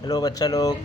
Hello बच्चा लोग,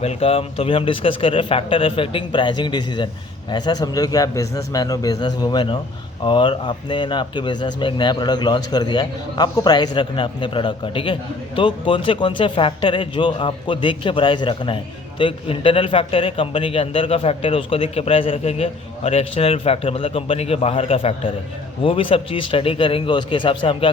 welcome. तो अभी हम डिस्कस कर रहे हैं फैक्टर अफेक्टिंग प्राइसिंग डिसीजन। ऐसा समझो कि आप बिजनेसमैन हो, बिजनेस वूमेन हो, और आपने ना आपके बिजनेस में एक नया प्रोडक्ट लॉन्च कर दिया है। आपको प्राइस रखना है अपने प्रोडक्ट का, ठीक है। तो कौन से फैक्टर है जो आपको देख के प्राइस रखना है? तो एक इंटरनल फैक्टर है, कंपनी के अंदर का फैक्टर है, उसको देख के प्राइस रखेंगे। और एक्सटर्नल फैक्टर मतलब कंपनी के बाहर का फैक्टर है, वो भी सब चीज़ स्टडी करेंगे। उसके हिसाब से हम क्या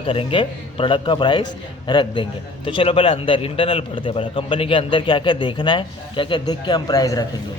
करेंगे, प्रोडक्ट का प्राइस रख देंगे। तो चलो पहले अंदर इंटरनल पढ़ते हैं। पहले कंपनी के अंदर क्या क्या देखना है, क्या क्या देख के हम प्राइस रखेंगे।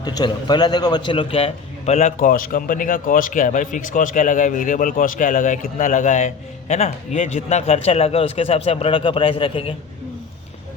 तो चलो पहला देखो बच्चे लोग, क्या है पहला कॉस्ट। कंपनी का कॉस्ट क्या है भाई? फिक्स कॉस्ट क्या लगा है, वेरिएबल कॉस्ट क्या लगा है, कितना लगा है ना। ये जितना खर्चा लगा है उसके हिसाब से हम प्रोडक्ट का प्राइस रखेंगे,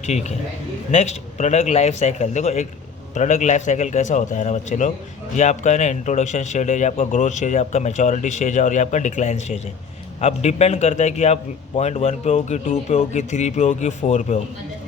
ठीक है। Next, product life cycle. देखो एक प्रोडक्ट लाइफ साइकिल कैसा होता है ना बच्चे लोग, ये आपका है ना इंट्रोडक्शन स्टेज है, ये आपका ग्रोथ स्टेज है, आपका मैच्योरिटी स्टेज है, और ये आपका डिक्लाइन स्टेज है। अब डिपेंड करता है कि आप पॉइंट 1 पे हो कि 2 पे हो कि 3 पे हो कि 4 पे हो,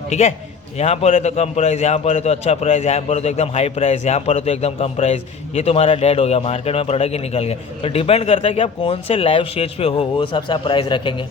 ठीक है। यहाँ पर है तो कम प्राइस, यहाँ पर है तो अच्छा प्राइस, यहाँ पर है तो एकदम हाई प्राइस, यहाँ पर है तो एकदम कम प्राइस। ये तुम्हारा डेड हो गया, मार्केट में प्रोडक्ट ही निकल गया। तो डिपेंड करता है कि आप कौन से लाइफ स्टेज पे हो, वो हिसाब से आप प्राइस रखेंगे।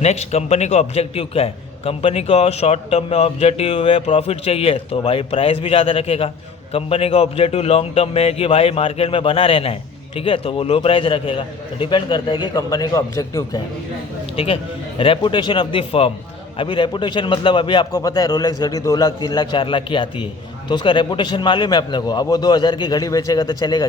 नेक्स्ट, कंपनी का ऑब्जेक्टिव क्या है? कंपनी का शॉर्ट टर्म में ऑब्जेक्टिव है प्रॉफिट चाहिए, तो भाई प्राइस भी ज़्यादा रखेगा। कंपनी का ऑब्जेक्टिव लॉन्ग टर्म में है कि भाई मार्केट में बना रहना है, ठीक है, तो वो लो प्राइस रखेगा। तो डिपेंड करता है कि कंपनी का ऑब्जेक्टिव क्या है, ठीक है। Reputation of the firm. अभी रेपुटेशन मतलब अभी आपको पता है रोलेक्स घड़ी 2 लाख 3 लाख 4 लाख की आती है, तो उसका रेपुटेशन मालूम है अपने को। अब वो 2000 की घड़ी बेचेगा तो चलेगा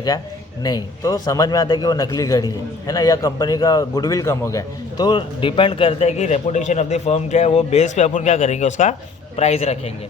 क्या? नहीं। तो समझ में आता है कि वो नकली घड़ी है ना, या कंपनी का गुडविल कम हो गया। तो डिपेंड करता है कि रेपुटेशन ऑफ द फर्म क्या है, वो बेस पे अपन क्या करेंगे, उसका प्राइस रखेंगे।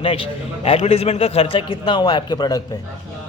नेक्स्ट, एडवर्टीजमेंट का खर्चा कितना हुआ है आपके प्रोडक्ट पे।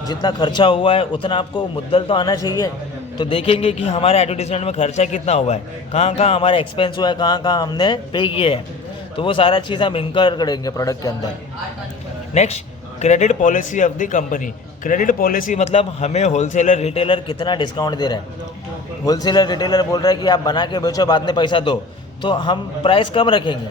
जितना खर्चा हुआ है उतना आपको मुद्दल तो आना चाहिए। तो देखेंगे कि हमारे एडवर्टीजमेंट में खर्चा कितना हुआ है, कहाँ कहाँ हमारा एक्सपेंस हुआ है, कहाँ कहाँ हमने पे किए हैं। तो वो सारा चीज़ हम इंकर करेंगे प्रोडक्ट के अंदर। Next, credit policy of the company. Credit policy मतलब हमें होलसेलर रिटेलर कितना डिस्काउंट दे रहा है। होलसेलर रिटेलर बोल रहा है कि आप बना के बेचो, बाद में पैसा दो, तो हम प्राइस कम रखेंगे।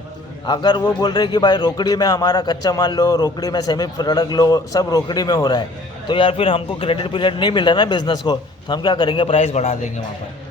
अगर वो बोल रहे हैं कि भाई रोकड़ी में हमारा कच्चा माल लो, रोकड़ी में सेमी प्रोडक्ट लो, सब रोकड़ी में हो रहा है, तो यार फिर हमको क्रेडिट पीरियड नहीं मिल रहा ना बिजनेस को, तो हम क्या करेंगे, प्राइस बढ़ा देंगे वहाँ पर।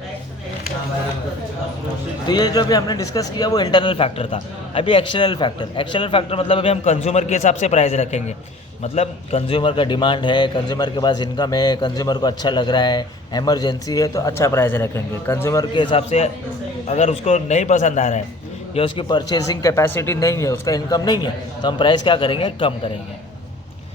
तो ये जो भी हमने डिस्कस किया वो इंटरनल फैक्टर था। अभी एक्सटर्नल फैक्टर। एक्सटर्नल फैक्टर मतलब अभी हम कंज्यूमर के हिसाब से प्राइस रखेंगे। मतलब कंज्यूमर का डिमांड है, कंज्यूमर के पास इनकम है, कंज्यूमर को अच्छा लग रहा है, इमरजेंसी है, तो अच्छा प्राइस रखेंगे। कंज्यूमर के हिसाब से अगर उसको नहीं पसंद आ रहा है, या उसकी परचेसिंग कैपेसिटी नहीं है, उसका इनकम नहीं है, तो हम प्राइस क्या करेंगे, कम करेंगे।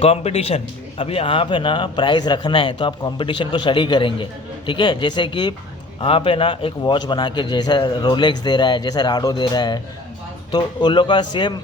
कंपटीशन। अभी आप है ना प्राइस रखना है तो आप कंपटीशन को स्टडी करेंगे, ठीक है। जैसे कि आप है ना एक वॉच बना के, जैसा रोलेक्स दे रहा है, जैसा राडो दे रहा है, तो उन लोग का सेम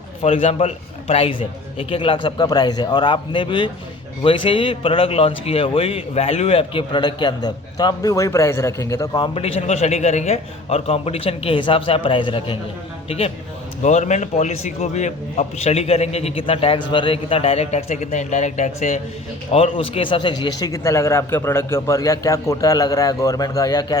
फॉर एग्जांपल प्राइस है, 1-1 लाख सबका प्राइस है, और आपने भी वैसे ही प्रोडक्ट लॉन्च किया है, वही वैल्यू है आपके प्रोडक्ट के अंदर, तो आप भी वही प्राइस रखेंगे। तो कंपटीशन को स्टडी करेंगे और कंपटीशन के हिसाब से आप प्राइस रखेंगे, ठीक है। गवर्नमेंट पॉलिसी को भी अब स्टडी करेंगे कि कितना टैक्स भर रहे हैं, कितना डायरेक्ट टैक्स है, कितना इनडायरेक्ट टैक्स है, और उसके हिसाब से जीएसटी कितना लग रहा है आपके प्रोडक्ट के ऊपर, या क्या कोटा लग रहा है गवर्नमेंट का, या क्या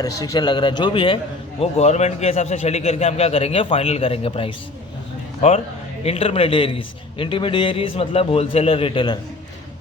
रिस्ट्रिक्शन लग रहा है, जो भी है वो गवर्नमेंट के हिसाब से स्टडी करके हम क्या करेंगे, फाइनल करेंगे प्राइस। और इंटरमीडिएरीज मतलब होलसेलर रिटेलर।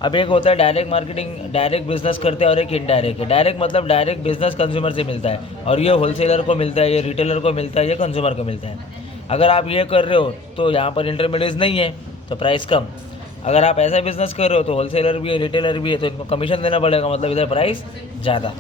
अब एक होता है डायरेक्ट मार्केटिंग, डायरेक्ट बिजनेस करते हैं, और एक इनडायरेक्ट है। डायरेक्ट मतलब डायरेक्ट बिजनेस कंज्यूमर से मिलता है, और ये होलसेलर को मिलता है, ये रिटेलर को मिलता है, ये कंज्यूमर को मिलता है। अगर आप ये कर रहे हो तो यहाँ पर इंटरमीडिएट नहीं है, तो प्राइस कम। अगर आप ऐसा बिजनेस कर रहे हो तो होलसेलर भी है, रिटेलर भी है, तो इनको कमीशन देना पड़ेगा, मतलब इधर प्राइस ज़्यादा।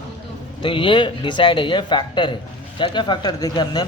तो ये डिसाइड है, ये फैक्टर है। क्या क्या फैक्टर देखे हमने,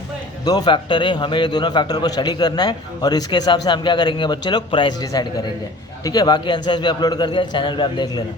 2 फैक्टर है, हमें ये दोनों फैक्टर को स्टडी करना है, और इसके हिसाब से हम क्या करेंगे बच्चे लोग, प्राइस डिसाइड करेंगे, ठीक है। बाकी आंसर्स भी अपलोड कर दिया चैनल पे, आप देख लेना।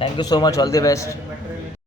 Thank you so much, all the best.